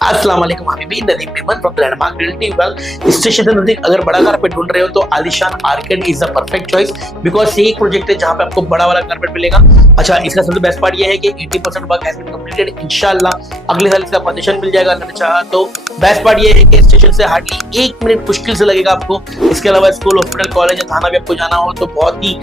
अस्सलाम वालेकुम हबीबी, Nadeem Memon from Landmark Realty. Well, station से नजदीक अगर बड़ा कारपेट ढूंढ रहे हो तो Alishan arcade is the perfect choice, because ये एक प्रोजेक्ट है जहां पे आपको बड़ा वाला कारपेट मिलेगा। अच्छा, इसका सबसे बेस्ट पार्ट ये है कि 80% वर्क हैज बीन कंप्लीटेड। इंशाल्लाह अगले साल इसका पोजीशन मिल जाएगा अगर चाहा तो। बेस्ट पार्ट ये है कि स्टेशन से हार्डली 1 मिनट मुश्किल से लगेगा आपको। इसके अलावा स्कूल, हॉस्पिटल, कॉलेज या थाना भी आपको जाना हो तो बहुत ही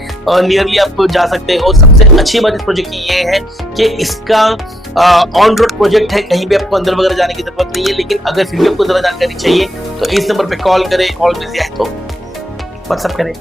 नियरली आप जा सकते हो। सबसे अच्छी बात इस प्रोजेक्ट की ये है कि इसका ऑन रोड प्रोजेक्ट है, कहीं भी आपको अंदर वगैरह जाने की जरूरत नहीं है। लेकिन अगर फिर भी आपको ज्यादा जानकारी चाहिए तो इस नंबर पे कॉल करें, कॉल बिजी आए तो व्हाट्सएप करें।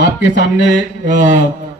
आपके सामने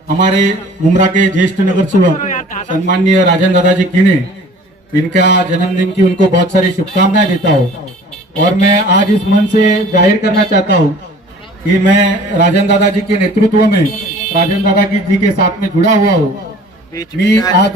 हमारे मुमरा के ज्येष्ठ नगर सेवक सम्माननीय राजन दादाजी किने, इनका जन्मदिन की उनको बहुत सारी शुभकामनाएं देता हूँ। और मैं आज इस मन से जाहिर करना चाहता हूँ कि मैं राजन दादाजी के नेतृत्व में राजन दादा जी के साथ में जुड़ा हुआ हूँ। मी आज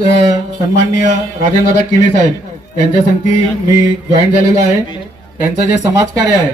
सन्माननीय राजन दादा किने साहेब यांच्या संगती मी जॉईन झालेलो आहे। त्यांचं जे समाजकार्य आहे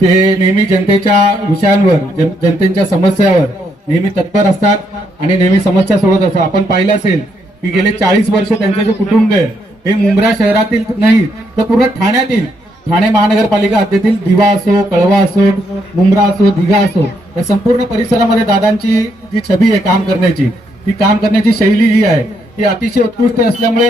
ते नेहमी जनतेच्या विषयांवर, जनतेच्या समस्यावर नेहमी तत्पर असतात आणि नेहमी समस्या सोडवत असतात। आपण पाहिलं असेल की गेले 40 वर्ष त्यांचं जे कुटुंब आहे हे मुंब्रा शहरातील नाही तर पूर्ण ठाणे महानगरपालिका हद्दीतील दिवा असो, कळवा असो, मुंब्रा असो, दिघा असो, या संपूर्ण परिसरामध्ये दादांची जी छबी आहे काम करण्याची, ती काम करण्याची शैली जी आहे ती अतिशय उत्कृष्ट असल्यामुळे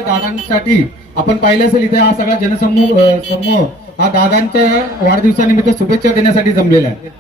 दादांसाठी आपण पाहिलं असेल इथे हा सगळा समूह हा दादांच्या वाढदिवसानिमित्त शुभेच्छा देण्यासाठी जमलेला आहे।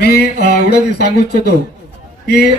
मी एवढंच सांगू इच्छितो की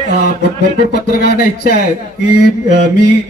भरपूर पत्रकारांना इच्छा आहे की मी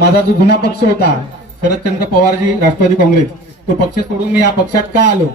माझा जो जुना पक्ष होता शरदचंद्र पवारजी राष्ट्रवादी काँग्रेस, तो पक्ष सोडून मी या पक्षात का आलो,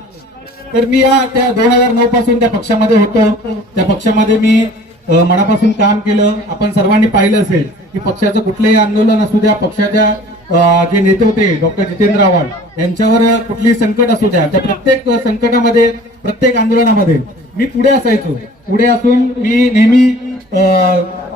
तर मी त्या 2009 पासून त्या पक्षामध्ये होतो। त्या पक्षामध्ये मी मनापासून काम केलं। आपण सर्वांनी पाहिलं असेल की पक्षाचं कुठलंही आंदोलन असू द्या, पक्षाच्या जे नेते होते डॉक्टर जितेंद्र आव्हाड यांच्यावर कुठलीही संकट असू द्या, त्या प्रत्येक संकटामध्ये, प्रत्येक आंदोलनामध्ये मी पुढे असायचो। पुढे असून मी नेहमी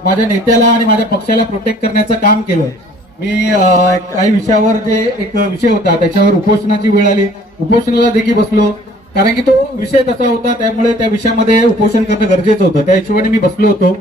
माझ्या नेत्याला आणि माझ्या पक्षाला प्रोटेक्ट करण्याचं काम केलं। मी काही विषयावर जे एक विषय होता त्याच्यावर उपोषणाची वेळ आली, उपोषणाला देखील बसलो, कारण की तो विषय तसा होता, त्यामुळे त्या विषयामध्ये उपोषण करणं गरजेचं होतं। त्या हिशोबाने मी बसलो होतो।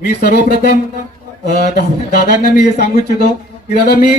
मी सर्वप्रथम दादांना मी हे सांगू इच्छितो की दादा, मी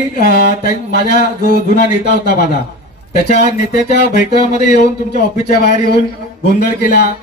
माझा जो जुना नेता होता माझा, त्याच्या नेत्याच्या बैठकामध्ये येऊन, तुमच्या ऑफिसच्या बाहेर येऊन गोंधळ केला,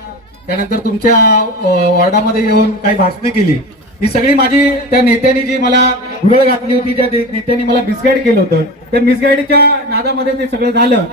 त्यानंतर तुमच्या वॉर्डामध्ये येऊन काही भाषणे केली, ही सगळी माझी त्या नेत्यांनी जी मला भुरळ घातली होती, ज्या नेत्यांनी मला मिसगाईड केलं होतं, त्या मिसगाईडच्या नादामध्ये ते सगळं झालं।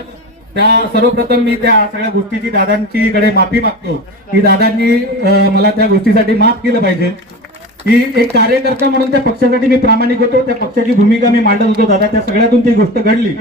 त्या सर्वप्रथम मी त्या सगळ्या गोष्टीची दादांची कडे माफी मागतो की दादांनी मला त्या गोष्टीसाठी माफ केलं पाहिजे। की एक कार्यकर्ता म्हणून त्या पक्षासाठी मी प्रामाणिक होतो, त्या पक्षाची भूमिका मी मांडत होतो दादा, त्या सगळ्यातून ती गोष्ट घडली।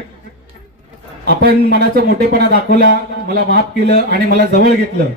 आपण मनाचा मोठेपणा दाखवला, मला माफ केलं आणि मला जवळ घेतलं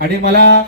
आणि मला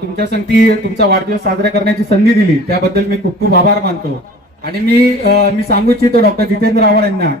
तुमच्या संगती तुमचा वाढदिवस साजरा करण्याची संधी दिली, त्याबद्दल मी खूप खूप आभार मानतो। आणि मी सांगू इच्छितो डॉक्टर जितेंद्र आव्हाड यांना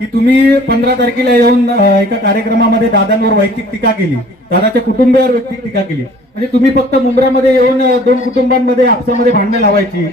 की तुम्ही 15 तारखेला येऊन एका कार्यक्रमामध्ये दादांवर वैयक्तिक टीका केली, दादाच्या कुटुंबियावर वैयक्तिक टीका केली। म्हणजे तुम्ही फक्त मुंब्रामध्ये येऊन 2 कुटुंबांमध्ये आपसामध्ये भांडणं लावायची,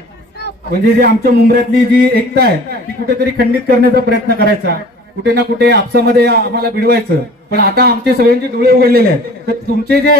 म्हणजे जे आमच्या मुंब्र्यातली जी एकता आहे ती कुठेतरी खंडित करण्याचा प्रयत्न करायचा, कुठे ना कुठे आपसामध्ये आम्हाला भिडवायचं। पण आता आमचे सगळ्यांचे डोळे उघडलेले आहेत, तर तुमचे जे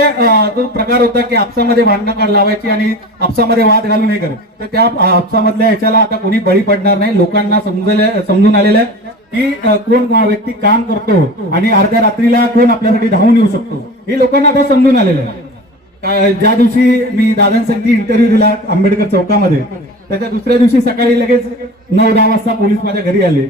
जो प्रकार होता की आपसामध्ये भांडणं लावायची आणि आपसामध्ये वाद घालून हे करत, तर त्या आपसामधल्या ह्याच्याला आता कोणी बळी पडणार नाही। लोकांना समजून आलेलं आहे की कोण व्यक्ती काम करतो आणि अर्ध्या रात्रीला कोण आपल्यासाठी धावून येऊ शकतो, हे लोकांना आता समजून आलेलं आहे। ज्या दिवशी मी दादांसाठी इंटरव्ह्यू दिला आंबेडकर चौकामध्ये, त्याच्या दुसऱ्या दिवशी सकाळी लगेच 9-10 वाजता पोलीस माझ्या घरी आले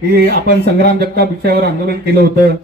की आपण संग्राम जगताप विषयावर आंदोलन केलं होतं,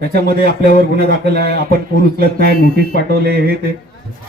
त्याच्यामध्ये आपल्यावर गुन्हा दाखल आहे, आपण फोन उचलत नाही, नोटीस पाठवले, हे ते।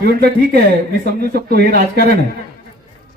मी म्हटलं ठीक आहे, मी समजू शकतो हे राजकारण आहे,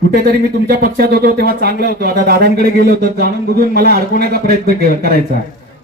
कुठेतरी मी तुमच्या पक्षात होतो तेव्हा चांगलं होतो, आता दादांकडे गेलो तर जाणून बुजून मला अडकवण्याचा प्रयत्न करायचा।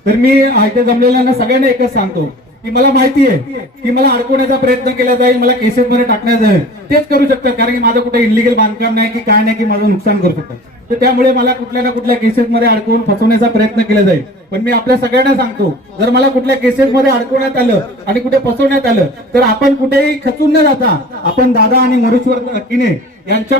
तर मी इथे जमलेल्यांना सगळ्यांना एकच सांगतो की मला माहिती आहे की मला अडकवण्याचा प्रयत्न केला जाईल, मला केसेस मध्ये टाकण्यात जाईल, तेच करू शकतात, कारण की माझं कुठे इलिगल बांधकाम नाही की काय नाही की माझं नुकसान करू शकतात, तर त्यामुळे मला कुठल्या ना कुठल्या केसेस मध्ये अडकवून फसवण्याचा प्रयत्न केला जाईल। पण मी आपल्या सगळ्यांना सांगतो, जर मला कुठल्या केसेस मध्ये अडकवण्यात आलं आणि कुठे फसवण्यात आलं तर आपण कुठेही खचून न जाता आपण दादा आणि मरुश्वर किने यांच्या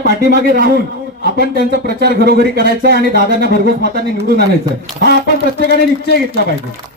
पाठीमागे राहून आपण त्यांचा प्रचार घरोघरी करायचा आणि दादांना भरघोस मतांनी निवडून आणायचं, हा आपण प्रत्येकाने निश्चय घेतला पाहिजे।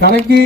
कारण की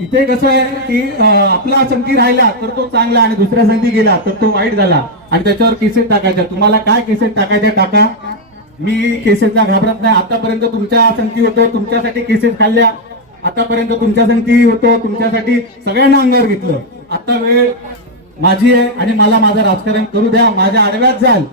इथे कसं आहे की आपला संगती राहिला तर तो चांगला आणि दुसऱ्या संगती गेला तर तो वाईट झाला आणि त्याच्यावर केसेस टाकायच्या। तुम्हाला काय केसेस टाकायच्या टाका, मी केसेसला घाबरत नाही. आतापर्यंत तुमच्या संगती होतो, तुमच्यासाठी केसेस खाल्ल्या. आतापर्यंत तुमच्या संगती होतो, तुमच्यासाठी सगळ्यांना अंगावर घेतलं. आता वेळ माझी आहे आणि मला माझं राजकारण करू द्या. माझ्या आडव्यात जाल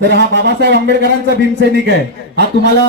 तर हा बाबासाहेब आंबेडकरांचा भीमसैनिक आहे. हा तुम्हाला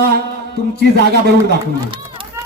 तुमची जागा बरोबर दाखवून देईल.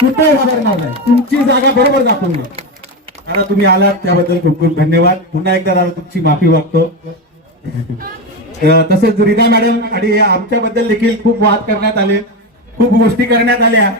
कुठे घाबरणार नाही, तुमची जागा बरोबर दाखवून देईल. दादा तुम्ही आलात त्याबद्दल खूप खूप धन्यवाद. पुन्हा एकदा दादा तुमची माफी मागतो. तसेच रीना मॅडम आणि आमच्याबद्दल देखील खूप वाद करण्यात आले, खूप गोष्टी करण्यात आल्या.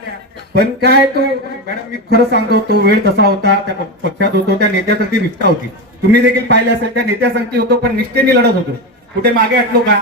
पण काय तो मॅडम मी खरं सांगतो, तो वेळ तसा होता, त्या पक्षात होतो, त्या नेत्यासाठी निष्ठा होती. तुम्ही देखील पाहिले असेल, त्या नेत्यासाठी होतो पण निष्ठेने लढत होतो. कुठे मागे हटलो का?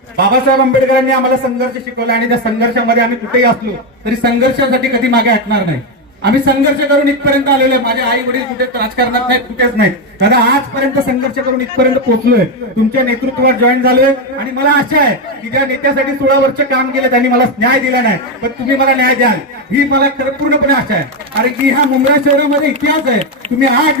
बाबासाहेब आंबेडकरांनी आम्हाला संघर्ष शिकवला आणि त्या संघर्षामध्ये आम्ही कुठेही असलो तरी संघर्षासाठी कधी मागे हटणार नाही. आम्ही संघर्ष करून इथपर्यंत आलेलो आहे. माझे आई वडील कुठे राजकारणात नाहीत, कुठेच नाहीत. दादा आजपर्यंत संघर्ष करून इथपर्यंत पोहोचलोय, तुमच्या नेतृत्वात जॉईन झालोय. आणि मला आशा आहे की ज्या नेत्यासाठी 16 वर्ष काम केलं त्यांनी मला न्याय दिला नाही, पण तुम्ही मला न्याय द्याल ही मला पूर्णपणे आशा आहे. कारण की ह्या मुंब्रा शहरामध्ये इतिहास आहे. तुम्ही 8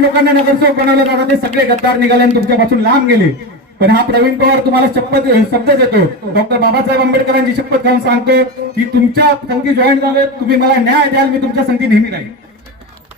लोकांना नगरसेवक बनवलं, दादा ते सगळे गद्दार निघाले आणि तुमच्यापासून लांब गेले. पण हा प्रवीण पवार तुम्हाला शब्द देतो, डॉक्टर बाबासाहेब आंबेडकरांची शपथ घेऊन सांगतो की तुमच्या संगती जॉईन झाले, तुम्ही मला न्याय द्याल, मी तुमच्या संगती नेहमी राहील.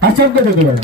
हा शब्द देतो दादा.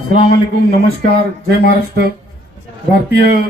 अस्सलाम वालेकुम, नमस्कार, जय महाराष्ट्र. भारतीय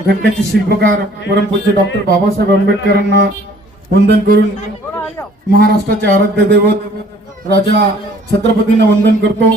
घटनेचे शिल्पकार परमपूज्य डॉक्टर बाबासाहेब आंबेडकरांना वंदन करून महाराष्ट्राचे आराध्य दैवत राजा छत्रपतींना वंदन करतो.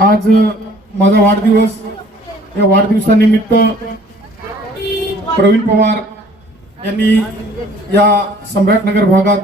आज माझा वाढदिवस. या वाढदिवसानिमित्त प्रवीण पवार यांनी या सम्राटनगर भागात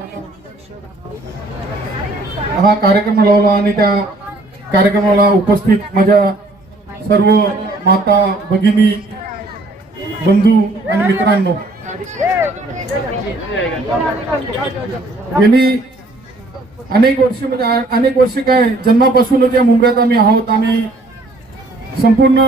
हा कार्यक्रम लावला आणि त्या कार्यक्रमाला उपस्थित माझ्या सर्व माता, भगिनी, बंधू आणि मित्रांनो, गेली अनेक वर्ष काय जन्मापासूनच या मुंब्र्यात आम्ही आहोत. आम्ही संपूर्ण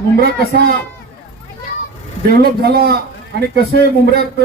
मुंब्रा कसा डेव्हलप झाला आणि कसे मुंब्र्यात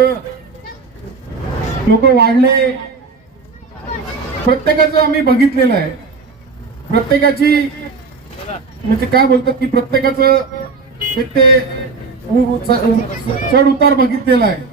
लोक वाढले प्रत्येकाचं आम्ही बघितलेलं आहे. प्रत्येकाची म्हणजे काय बोलतात की प्रत्येकाचं ते चढ उतार बघितलेला आहे.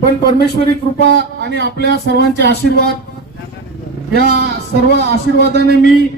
पण परमेश्वरी कृपा आणि आपल्या सर्वांचे आशीर्वाद, या सर्व आशीर्वादाने मी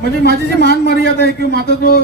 म्हणजे माझी जी मान मर्यादा आहे किंवा माझा जो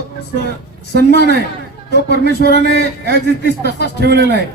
सन्मान आहे तो परमेश्वराने ऍज इट इज तसाच ठेवलेला आहे.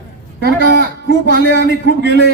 कारण का खूप आले आणि खूप गेले,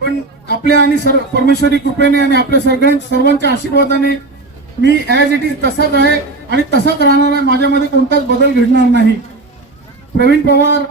पण आपल्या आणि परमेश्वरी कृपेने आणि आपल्या सर्वांच्या आशीर्वादाने मी ऍज इट इज तसाच आहे आणि तसाच राहणार आहे. माझ्यामध्ये कोणताच बदल घडणार नाही. प्रवीण पवार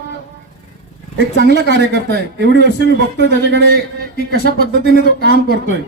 एक चांगला कार्यकर्ता आहे. एवढी वर्ष मी बघतोय त्याच्याकडे की कशा पद्धतीने तो काम करतोय.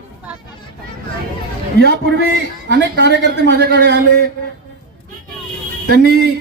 यापूर्वी अनेक कार्यकर्ते माझ्याकडे आले, त्यांनी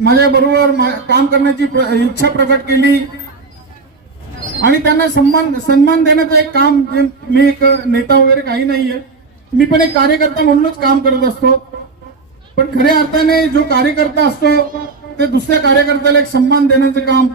माझ्या बरोबर काम करण्याची इच्छा प्रकट केली आणि त्यांना सन्मान देण्याचं एक काम, मी एक नेता वगैरे काही नाहीये, मी पण एक कार्यकर्ता म्हणूनच काम करत असतो. पण खऱ्या अर्थाने जो कार्यकर्ता असतो ते दुसऱ्या कार्यकर्त्याला एक सन्मान देण्याचं काम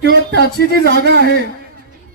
किंवा त्याची जी जागा आहे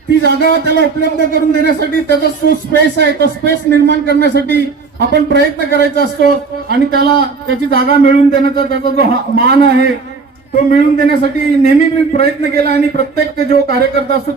ती जागा त्याला उपलब्ध करून देण्यासाठी, त्याचा जो स्पेस आहे तो स्पेस निर्माण करण्यासाठी आपण प्रयत्न करायचा असतो आणि त्याला त्याची जागा मिळवून देण्याचा त्याचा जो मान आहे तो मिळवून देण्यासाठी नेहमी मी प्रयत्न केला आणि प्रत्येक जो कार्यकर्ता असतो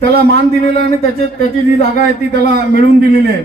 त्याला मान दिलेला आणि त्याची जी जागा आहे ती त्याला मिळवून दिलेली आहे.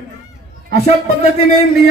अशाच पद्धतीने मी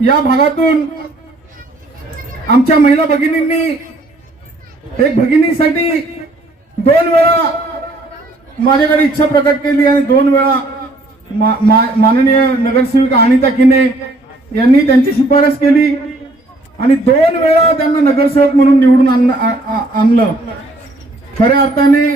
या भागातून आमच्या महिला भगिनींनी एक भगिनीसाठी 2 वेळा माझ्याकडे इच्छा प्रकट केली आणि 2 वेळा माननीय नगरसेविका अनिता किने यांनी त्यांची शिफारस केली आणि 2 वेळा त्यांना नगरसेवक म्हणून निवडून आणलं. खऱ्या अर्थाने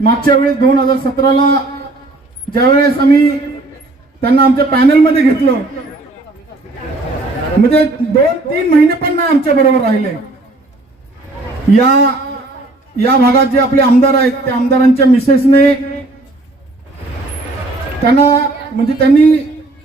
मागच्या वेळेस 2017ला ज्यावेळेस आम्ही त्यांना आमच्या पॅनलमध्ये घेतलं, म्हणजे 2-3 महिने पण नाही आमच्या बरोबर राहिले. या भागात जे आपले आमदार आहेत त्या आमदारांच्या मिसेसने त्यांनी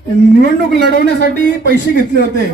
निवडणूक लढवण्यासाठी पैसे घेतले होते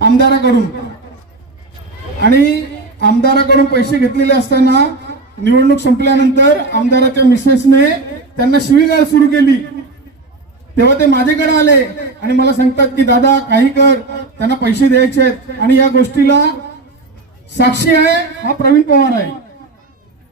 आमदाराकडून आणि आमदाराकडून पैसे घेतलेले असताना निवडणूक संपल्यानंतर आमदाराच्या मिसेसने त्यांना शिवीगाळ सुरू केली. तेव्हा ते माझ्याकडे आले आणि मला सांगतात की दादा काही कर, त्यांना पैसे द्यायचे आहेत. आणि या गोष्टीला साक्षी आहे हा प्रवीण पवार आहे.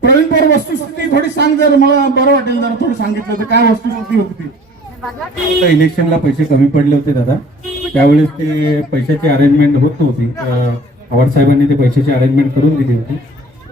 प्रवीण पवार, वस्तुस्थिती थोडी सांग, जर मला बरं वाटेल जरा थोडं सांगितलं तर. काय वस्तुस्थिती होती ती? आता इलेक्शनला पैसे कमी पडले होते दादा, त्यावेळेस ते पैशाची अरेंजमेंट होत नव्हती. आव्हाड साहेबांनी ते पैशाची अरेंजमेंट करून दिली होती.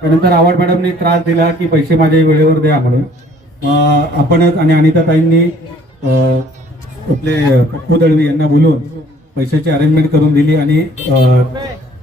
त्यानंतर आव्हाड मॅडमने त्रास दिला की पैसे माझ्या वेळेवर द्या म्हणून. आपणच आणि अनिताताईंनी आपले पप्पू दळवी यांना बोलून पैशाची अरेंजमेंट करून दिली आणि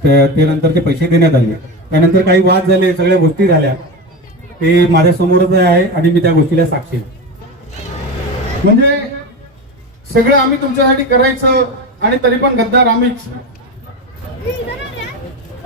ते नंतर ते पैसे देण्यात आले. त्यानंतर काही वाद झाले, सगळ्या गोष्टी झाल्या, ते माझ्यासमोरच आहे आणि मी त्या गोष्टीला साक्षी आहे. म्हणजे सगळं आम्ही तुमच्यासाठी करायचं आणि तरी पण गद्दार आम्हीच.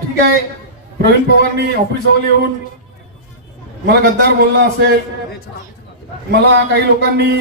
ठीक आहे, प्रवीण पवारनी ऑफिसवर येऊन मला गद्दार बोलला असेल, मला काही लोकांनी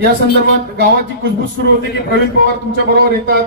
या संदर्भात गावाची कुजबूज सुरू होती की प्रवीण पवार तुमच्या बरोबर येतात.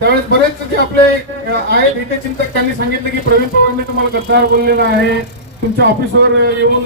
त्यावेळेस बरेच जे आपले आहेत हितचिंतक त्यांनी सांगितलं की प्रवीण पवारने तुम्हाला गद्दार बोललेला आहे, तुमच्या ऑफिसवर येऊन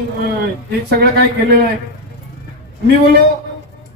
हे सगळं काय केलेलं आहे. मी बोलो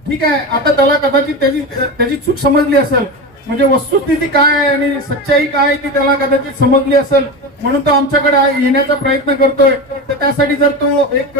ठीक आहे, आता त्याला कदाचित त्याची चूक समजली असेल, म्हणजे वस्तुस्थिती काय आहे आणि सच्चाई काय आहे ती त्याला कदाचित समजली असेल, म्हणून तो आमच्याकडे येण्याचा प्रयत्न करतोय. तर त्यासाठी जर तो एक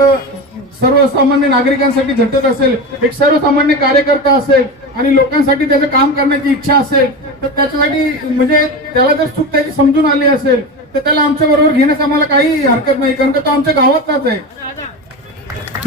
सर्वसामान्य नागरिकांसाठी झटत असेल, एक सर्वसामान्य कार्यकर्ता असेल आणि लोकांसाठी त्याचं काम करण्याची इच्छा असेल, तर त्याच्यासाठी म्हणजे त्याला जर चूक त्याची समजून आली असेल तर त्याला आमच्या बरोबर घेण्यास आम्हाला काही हरकत नाही, कारण का तो आमच्या गावातलाच आहे.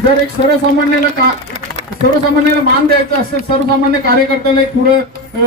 जर एक सर्वसामान्याला मान द्यायचा असेल, सर्वसामान्य कार्यकर्त्याला एक पुढे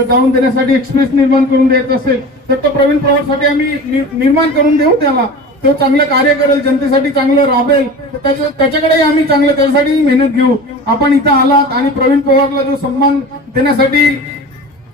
जाऊन देण्यासाठी एक्सप्रेस निर्माण करून द्यायचं असेल, तर तो प्रवीण पवारसाठी आम्ही निर्माण करून देऊ. त्याला तो चांगलं कार्य करेल, जनतेसाठी चांगलं राबेल, तर त्याच्याकडेही आम्ही चांगलं त्यासाठी मेहनत घेऊ. आपण इथं आलात आणि प्रवीण पवारला जो सन्मान देण्यासाठी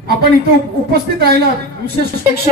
आपण इथं उपस्थित राहिलात, विशेष अध्यक्ष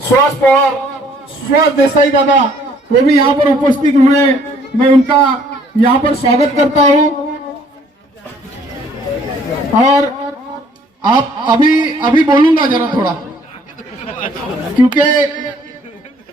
सुहास पवार, सुहास देसाई दादा, वो भी यहाँ पर उपस्थित हुए, मैं उनका यहाँ पर स्वागत करता हूँ. और आप अभी बोलूंगा जरा थोड़ा, क्योंकि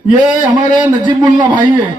ये हमारे नजीब मुल्ला भाई है.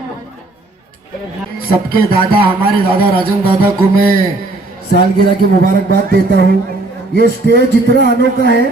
सबके दादा, हमारे दादा राजन दादा को मैं सालगिरह की मुबारकबाद देता हूँ. ये स्टेज इतना अनोखा है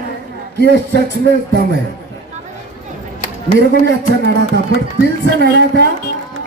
कि ये शख्स में दम है. मेरे को भी अच्छा लड़ा था, बट दिल से लड़ा था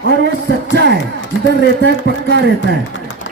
और वो सच्चा है, जिधर रहता है पक्का रहता है.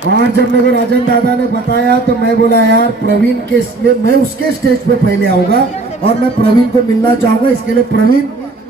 और जब मेरे को राजन दादा ने बताया तो मैं बोला यार प्रवीण के, मैं उसके स्टेज पे पहले आऊंगा और मैं प्रवीण को मिलना चाहूंगा. इसके लिए प्रवीण,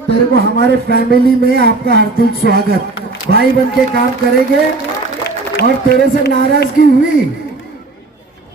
तेरे को हमारे फैमिली में आपका हार्दिक स्वागत. भाई बन के काम करेंगे. और तेरे से नाराजगी हुई,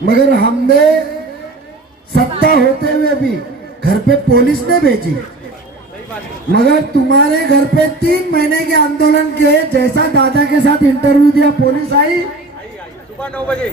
मगर हमने सत्ता होते हुए भी घर पे पुलिस ने भेजी, मगर तुम्हारे घर पे 3 महीने के आंदोलन के जैसा दादा के साथ इंटरव्यू दिया, पुलिस आई.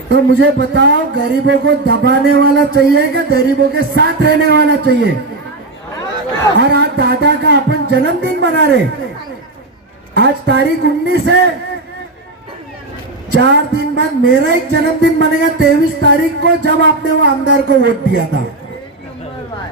तो मुझे बताओ, गरीबों को दबाने वाला चाहिए कि गरीबों के साथ रहने वाला चाहिए? और आज दादा का अपन जन्मदिन मना रहे. आज तारीख 19 है, 4 दिन बाद मेरा एक जन्मदिन बनेगा 23 तारीख को, जब आपने वो आमदार को वोट दिया था.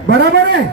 बराबर है?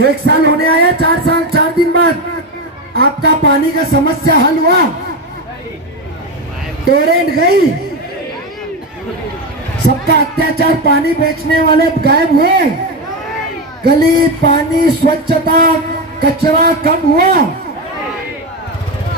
1 साल होने आया, 4 दिन बाद आपका पानी का समस्या हल हुआ? टोरेंट गई, सबका अत्याचार, पानी बेचने वाले गायब हुए, गली पानी स्वच्छता कचरा कम हुआ,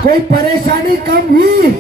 कोई परेशानी कम हुई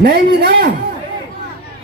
नहीं हुई ना?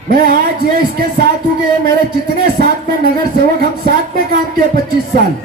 मैं आज ये इसके साथ हूँ कि मेरे जितने साथ में नगर सेवक, हम साथ में काम किए 25 साल,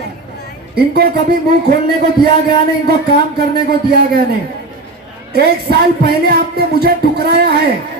इनको कभी मुंह खोलने को दिया गया नहीं, इनको काम करने को दिया गया नहीं. 1 साल पहले आपने मुझे ठुकराया है,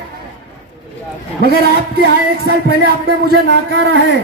मगर आपके यहाँ 1 साल पहले आपने मुझे नाकारा है,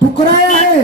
ठुकराया है,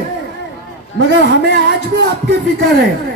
मगर हमें आज भी आपकी फिक्र है.